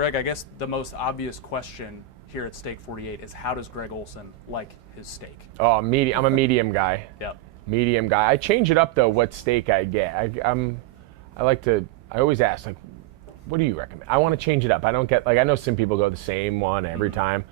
Greg, I guess the most obvious question here at Steak 48 is, how does Greg Olsen like his steak? Oh, medium. I'm a medium guy. Yep. Medium guy. I change it up though. What steak I get? I always ask, like, what do you recommend? I want to change it up. I don't get, like, I know some people go the same one every time.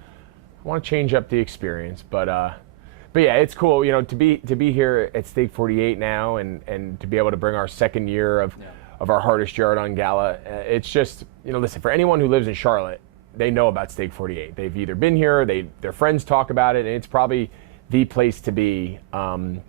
I want to change up the experience, but yeah, it's cool, you know, to be here at Steak 48 now and to be able to bring our second year of our HEARTEST Yard ungala. It's just, you know, listen, for anyone who lives in Charlotte, they know about Steak 48. They've either been here, their friends talk about it, and it's probably the place to be, you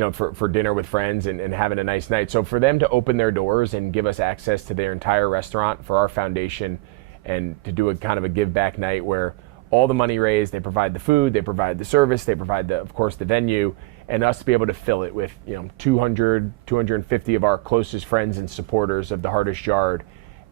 know, for dinner with friends and having a nice night. So for them to open their doors and give us access to their entire restaurant for our foundation and to do a kind of a give back night where all the money raised, they provide the food, they provide the service, they provide of course the venue, and us to be able to fill it with, you know, 200, 250 of our closest friends and supporters of the HEARTEST Yard,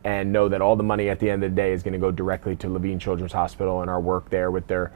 and know that all the money at the end of the day is going to go directly to Levine Children's Hospital and our work there with the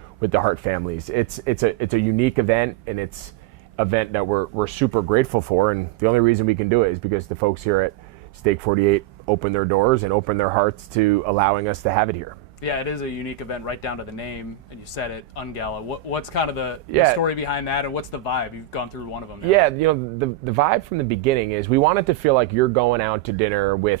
heart families. It's a unique event, and it's an event that we're super grateful for, and the only reason we can do it is because the folks here at Steak 48 open their doors and open their hearts to allowing us to have it here. Yeah, it is a unique event right down to the name, and you said it, ungala. What's kind of the story behind that, and what's the vibe? You've gone through one of them now. Yeah, you know, the vibe from the beginning is we want it to feel like you're going out to dinner with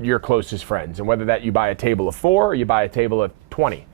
your closest friends, and whether that you buy a table of 4 or you buy a table of 20.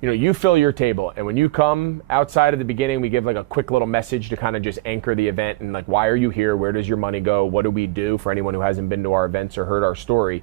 You know, you fill your table, and when you come outside of the beginning, we give like a quick little message to kind of just anchor the event and like, why are you here? Where does your money go? What do we do for anyone who hasn't been to our events or heard our story?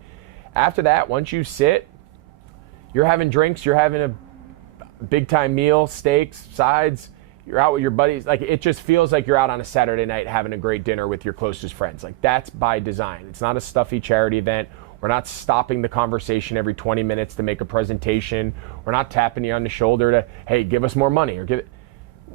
After that, once you sit, you're having drinks, you're having a big time meal, steaks, sides, you're out with your buddies. Like, it just feels like you're out on a Saturday night having a great dinner with your closest friends. Like, that's by design. It's not a stuffy charity event. We're not stopping the conversation every 20 minutes to make a presentation. We're not tapping you on the shoulder to, hey, give us more money.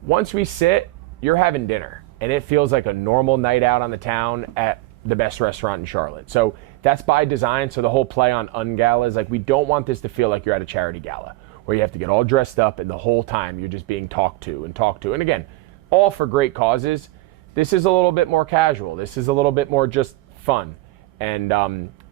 Once we sit, you're having dinner, and it feels like a normal night out on the town at the best restaurant in Charlotte. So that's by design. So the whole play on ungala is like, we don't want this to feel like you're at a charity gala where you have to get all dressed up and the whole time you're just being talked to. And again, all for great causes. This is a little bit more casual. This is a little bit more just fun. And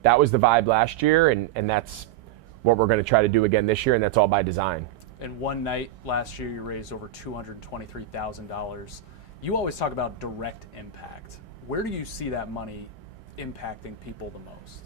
that was the vibe last year, and that's what we're going to try to do again this year, and that's all by design. And one night last year, you raised over $223,000. You always talk about direct impact. Where do you see that money impacting people the most?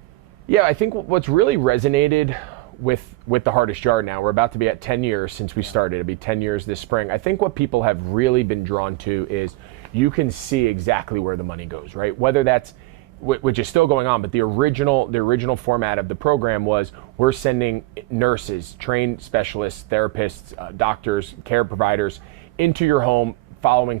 Yeah, I think what's really resonated with the HEARTEST Yard now, we're about to be at 10 years since we started. It'll be 10 years this spring. I think what people have really been drawn to is you can see exactly where the money goes, right? Whether that's, which is still going on, but the original format of the program was we're sending nurses, trained specialists, therapists, doctors, care providers into your home following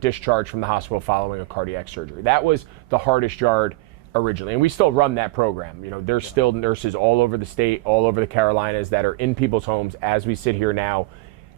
discharge from the hospital following a cardiac surgery. That was the HEARTEST Yard originally, and we still run that program. You know, there's still nurses all over the state, all over the Carolinas that are in people's homes as we sit here now,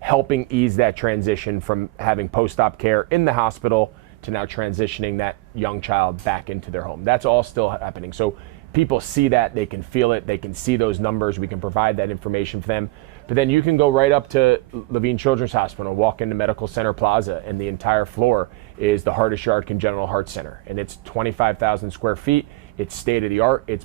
helping ease that transition from having post-op care in the hospital to now transitioning that young child back into their home. That's all still happening. So people see that, they can feel it, they can see those numbers, we can provide that information for them. But then you can go right up to Levine Children's Hospital, walk into Medical Center Plaza, and the entire floor is the HEARTEST Yard Congenital Heart Center. And it's 25,000 square feet, it's state of the art, it's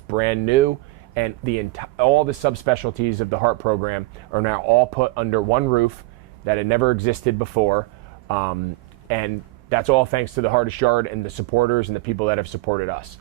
brand new, and all the subspecialties of the heart program are now all put under one roof that had never existed before. And that's all thanks to the HEARTEST Yard and the supporters and the people that have supported us.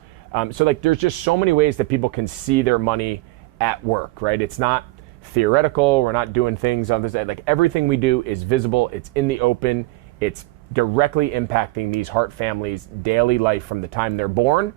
So like, there's just so many ways that people can see their money at work, right? It's not theoretical. We're not doing things on this. Like, everything we do is visible. It's in the open. It's directly impacting these heart families' daily life from the time they're born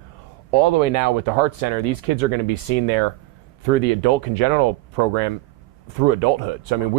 all the way now with the Heart Center. These kids are going to be seen there through the adult congenital program through adulthood. So I mean,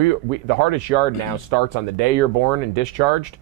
the HEARTEST Yard now starts on the day you're born and discharged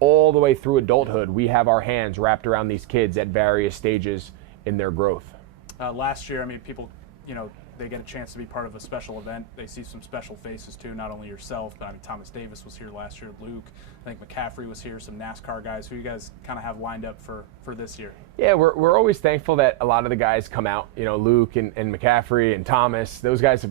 all the way through adulthood. We have our hands wrapped around these kids at various stages in their growth. Last year, I mean, people, you know, they get a chance to be part of a special event. They see some special faces too, not only yourself, but I mean, Thomas Davis was here last year, Luke, I think McCaffrey was here, some NASCAR guys. Who you guys kind of have lined up for this year? Yeah, we're always thankful that a lot of the guys come out, you know, Luke and McCaffrey and Thomas. Those guys,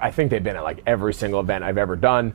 I think they've been at like every single event I've ever done.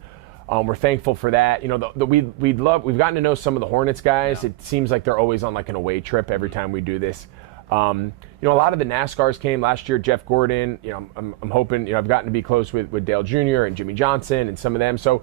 We're thankful for that. You know, we've gotten to know some of the Hornets guys. Yeah. It seems like they're always on like an away trip every time we do this. You know, a lot of the NASCARs came last year. Jeff Gordon, you know, I'm hoping, you know, I've gotten to be close with Dale Jr. and Jimmy Johnson and some of them. So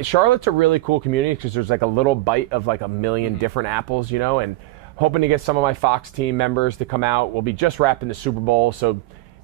Charlotte's a really cool community because there's like a little bite of like a million different apples, you know, and hoping to get some of my Fox team members to come out. We'll be just wrapping the Super Bowl, so it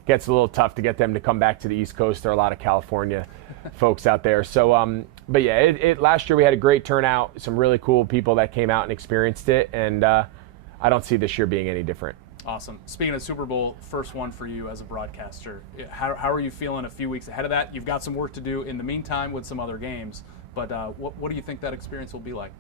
gets a little tough to get them to come back to the East Coast. There are a lot of California folks out there. So, but yeah, last year we had a great turnout, some really cool people that came out and experienced it, and I don't see this year being any different. Awesome. Speaking of Super Bowl, first one for you as a broadcaster. How are you feeling a few weeks ahead of that? You've got some work to do in the meantime with some other games, but what do you think that experience will be like?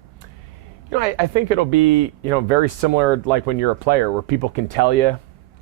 You know, I think it'll be, you know, very similar like when you're a player where people can tell you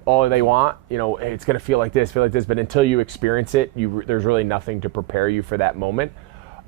all they want, you know, hey, it's going to feel like this, but until you experience it, there's really nothing to prepare you for that moment.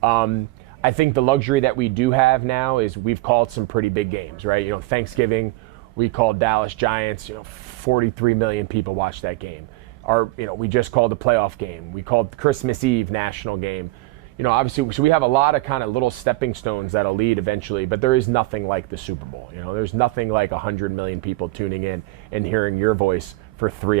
I think the luxury that we do have now is we've called some pretty big games, right? You know, Thanksgiving, we called Dallas Giants, you know, 43 million people watched that game. You know, we just called the playoff game. We called Christmas Eve national game. You know, obviously, so we have a lot of kind of little stepping stones that'll lead eventually, but there is nothing like the Super Bowl. You know, there's nothing like 100 million people tuning in and hearing your voice for 3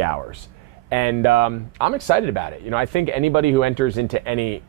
hours. And I'm excited about it. You know, I think anybody who enters into any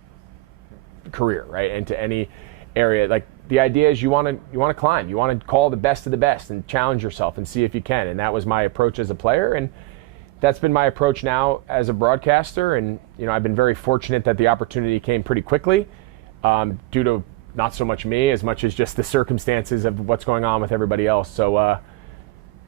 career, right, into any area, like the idea is you want to climb. You want to call the best of the best and challenge yourself and see if you can. And that was my approach as a player, and that's been my approach now as a broadcaster. And you know, I've been very fortunate that the opportunity came pretty quickly, due to not so much me as much as just the circumstances of what's going on with everybody else. So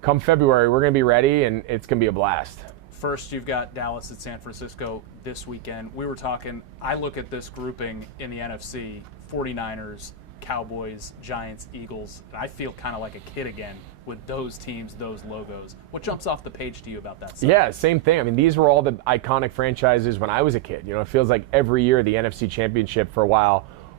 come February, we're going to be ready, and it's going to be a blast. First, you've got Dallas at San Francisco this weekend. We were talking, I look at this grouping in the NFC, 49ers, Cowboys, Giants, Eagles, and I feel kind of like a kid again with those teams, those logos. What jumps off the page to you about that stuff? Yeah, same thing. I mean, these were all the iconic franchises when I was a kid. You know, it feels like every year the NFC Championship for a while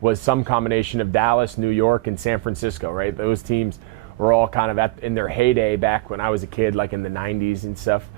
was some combination of Dallas, New York, and San Francisco, right? Those teams were all kind of in their heyday back when I was a kid, like in the 90s and stuff,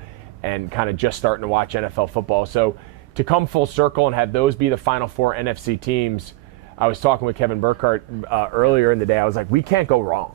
and kind of just starting to watch NFL football. So to come full circle and have those be the Final Four NFC teams, I was talking with Kevin Burkhardt earlier in the day. I was like, we can't go wrong,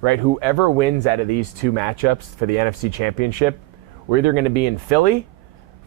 right? Whoever wins out of these two matchups for the NFC Championship, we're either going to be in Philly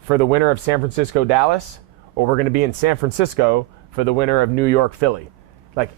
for the winner of San Francisco-Dallas, or we're going to be in San Francisco for the winner of New York-Philly. Like,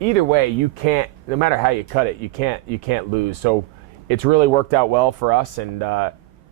either way, you can't, no matter how you cut it, you can't lose. So it's really worked out well for us, and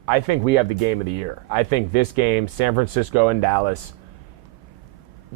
I think we have the game of the year. I think this game, San Francisco and Dallas,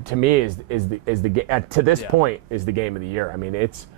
to me is the to this point is the game of the year. I mean, it's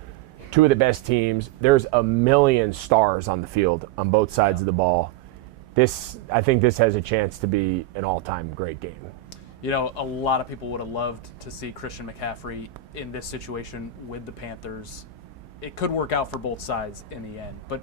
two of the best teams. There's a million stars on the field on both sides of the ball. I think this has a chance to be an all-time great game. You know, a lot of people would have loved to see Christian McCaffrey in this situation with the Panthers. It could work out for both sides in the end, but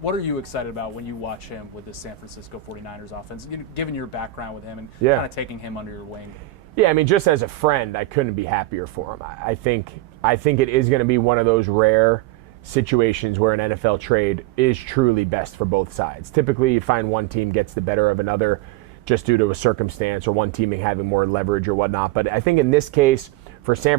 what are you excited about when you watch him with this San Francisco 49ers offense, given your background with him and kind of taking him under your wing? Yeah, I mean, just as a friend, I couldn't be happier for him. I think it is going to be one of those rare situations where an NFL trade is truly best for both sides. Typically, you find one team gets the better of another just due to a circumstance or one team having more leverage or whatnot. But I think in this case, for San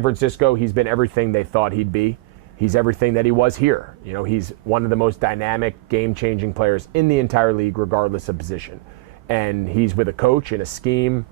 Francisco, he's been everything they thought he'd be. He's everything that he was here. You know, he's one of the most dynamic, game-changing players in the entire league, regardless of position. And he's with a coach and a scheme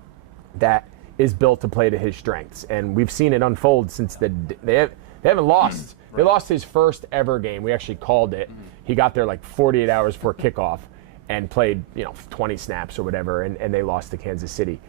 that is built to play to his strengths. And we've seen it unfold since they haven't lost. They lost his first ever game. We actually called it. He got there like 48 hours before kickoff and played, 20 snaps or whatever, and they lost to Kansas City.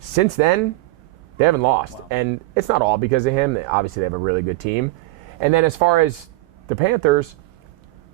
Since then, they haven't lost. Wow. And it's not all because of him. Obviously, they have a really good team. And then as far as the Panthers,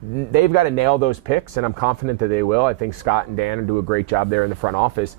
they've got to nail those picks, and I'm confident that they will. I think Scott and Dan do a great job there in the front office.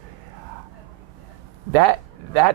That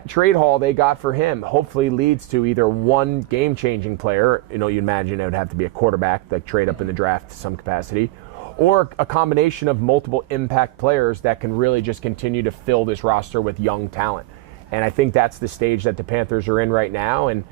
trade haul they got for him hopefully leads to either one game-changing player, you imagine it would have to be a quarterback, like trade up in the draft to some capacity, or a combination of multiple impact players that can really just continue to fill this roster with young talent. And I think that's the stage that the Panthers are in right now. And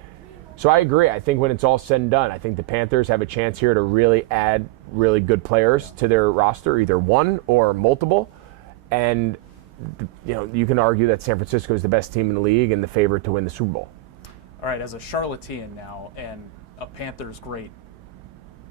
so I agree. I think when it's all said and done, I think the Panthers have a chance here to really add really good players to their roster, either one or multiple. And you can argue that San Francisco is the best team in the league and the favorite to win the Super Bowl. All right, as a Charlottean now and a Panthers great,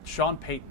Sean Payton,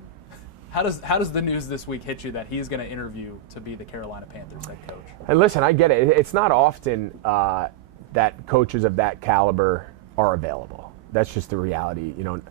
How does the news this week hit you that he's going to interview to be the Carolina Panthers head coach? And listen, I get it. It's not often that coaches of that caliber are available. That's just the reality. You know,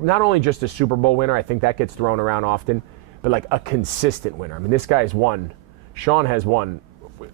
not only just a Super Bowl winner, I think that gets thrown around often, but like a consistent winner. I mean, this guy's won. Sean has won.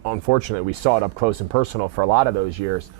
Unfortunately, we saw it up close and personal for a lot of those years.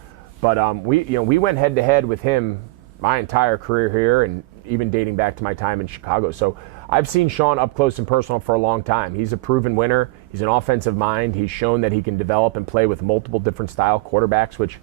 But we went head to head with him my entire career here, and even dating back to my time in Chicago. So I've seen Sean up close and personal for a long time. He's a proven winner. He's an offensive mind. He's shown that he can develop and play with multiple different style quarterbacks, which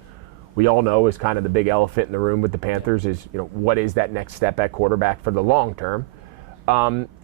we all know is kind of the big elephant in the room with the Panthers. Is, you know, what is that next step at quarterback for the long term?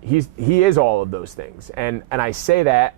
He is all of those things, and I say that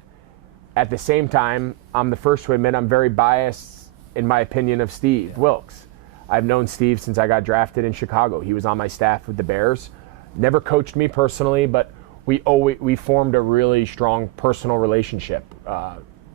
at the same time. I'm the first to admit I'm very biased in my opinion of Steve Wilks. I've known Steve since I got drafted in Chicago. He was on my staff with the Bears. Never coached me personally, but we formed a really strong personal relationship.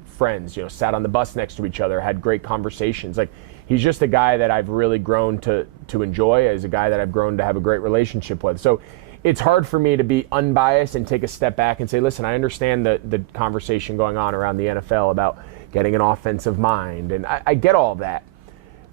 Friends, you know, sat on the bus next to each other, had great conversations. Like, he's just a guy that I've really grown to enjoy, as a guy that I've grown to have a great relationship with. So it's hard for me to be unbiased and take a step back and say, listen, I understand the conversation going on around the NFL about getting an offensive mind, and I get all of that.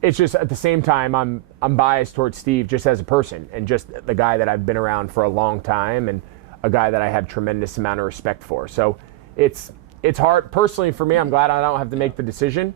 It's just at the same time, I'm biased towards Steve just as a person, and just the guy that I've been around for a long time, and a guy that I have tremendous amount of respect for. So it's hard personally for me. I'm glad I don't have to make the decision,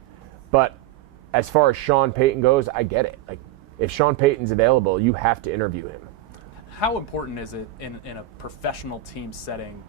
but as far as Sean Payton goes, I get it. Like, if Sean Payton's available, you have to interview him. How important is it in a professional team setting,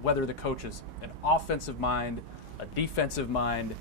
whether the coach is an offensive mind, a defensive mind,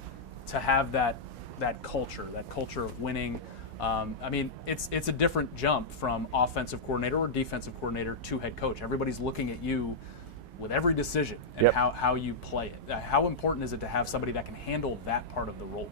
to have that culture of winning? I mean, it's a different jump from offensive coordinator or defensive coordinator to head coach. Everybody's looking at you with every decision and how you play it. How important is it to have somebody that can handle that part of the role?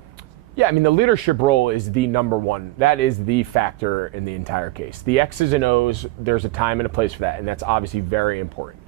Yeah, I mean, the leadership role is the number one. That is the factor in the entire case. The X's and O's, there's a time and a place for that, and that's obviously very important.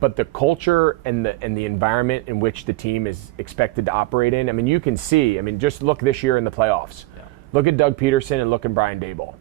But the culture and the environment in which the team is expected to operate in, I mean, you can see, I mean, just look this year in the playoffs. Yeah. Look at Doug Peterson and look at Brian Daboll.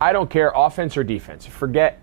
I don't care, offense or defense. Forget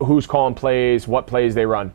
who's calling plays, what plays they run.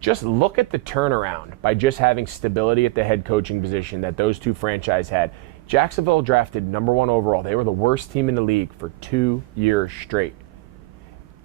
Just look at the turnaround by just having stability at the head coaching position that those two franchises had. Jacksonville drafted #1 overall. They were the worst team in the league for 2 years straight,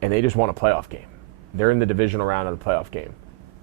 and they just won a playoff game. They're in the divisional round of the playoff game,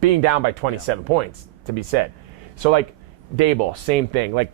being down by 27 points, to be said. So, like, Daboll, same thing. Like,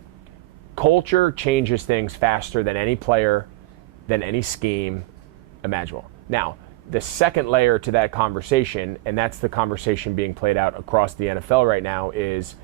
culture changes things faster than any player, than any scheme imaginable. Now, the second layer to that conversation, and that's the conversation being played out across the NFL right now, is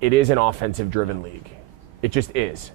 it is an offensive-driven league. It just is.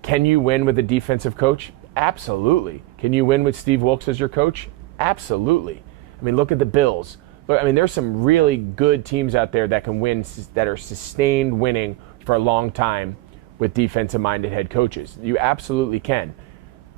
Can you win with a defensive coach? Absolutely. Can you win with Steve Wilks as your coach? Absolutely. I mean, look at the Bills. Look, I mean, there's some really good teams out there that can win, that are sustained winning for a long time with defensive-minded head coaches. You absolutely can.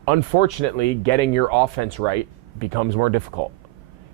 Unfortunately, getting your offense right becomes more difficult.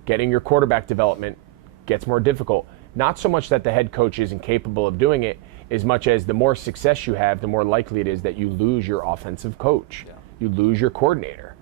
Getting your quarterback development gets more difficult. Not so much that the head coach isn't capable of doing it, as much as the more success you have, the more likely it is that you lose your offensive coach. Yeah. You lose your coordinator,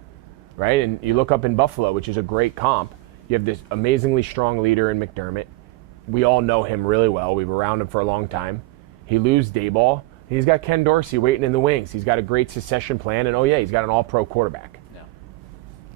right? And you look up in Buffalo, which is a great comp. You have this amazingly strong leader in McDermott. We all know him really well. We were around him for a long time. He loses Daboll. He's got Ken Dorsey waiting in the wings. He's got a great succession plan, and he's got an all-pro quarterback. Yeah.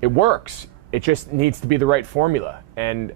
It works. It just needs to be the right formula. And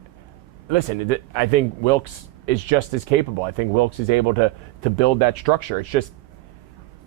listen, I think Wilks is just as capable. I think Wilks is able to build that structure. It's just,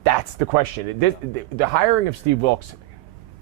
that's the question. The hiring of Steve Wilks,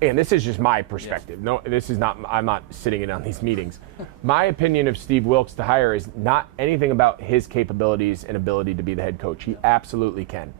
and this is just my perspective. No, this is not, I'm not sitting in on these meetings. My opinion of Steve Wilks to hire is not anything about his capabilities and ability to be the head coach. He absolutely can.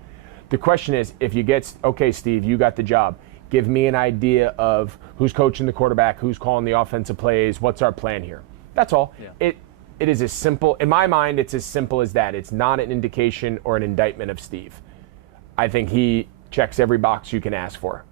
The question is, if you get, okay, Steve, you got the job. Give me an idea of who's coaching the quarterback, who's calling the offensive plays, what's our plan here? That's all. Yeah. It is as simple, in my mind, it's as simple as that. It's not an indication or an indictment of Steve. I think he checks every box you can ask for.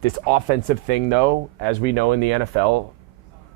This offensive thing, though, as we know in the NFL,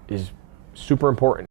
is super important.